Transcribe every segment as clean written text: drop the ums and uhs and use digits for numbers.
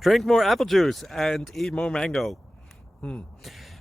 Drink more apple juice and eat more mango.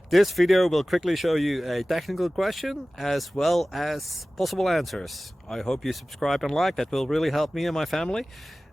This video will quickly show you a technical question as well as possible answers. I hope you subscribe and like, that will really help me and my family.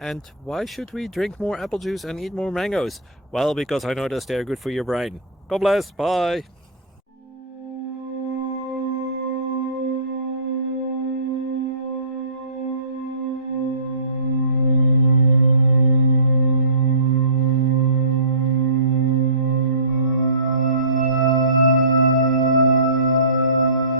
And why should we drink more apple juice and eat more mangoes? Well, because I noticed they're good for your brain. God bless, bye!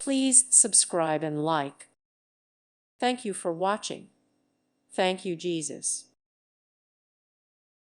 Please subscribe and like. Thank you for watching. Thank you, Jesus.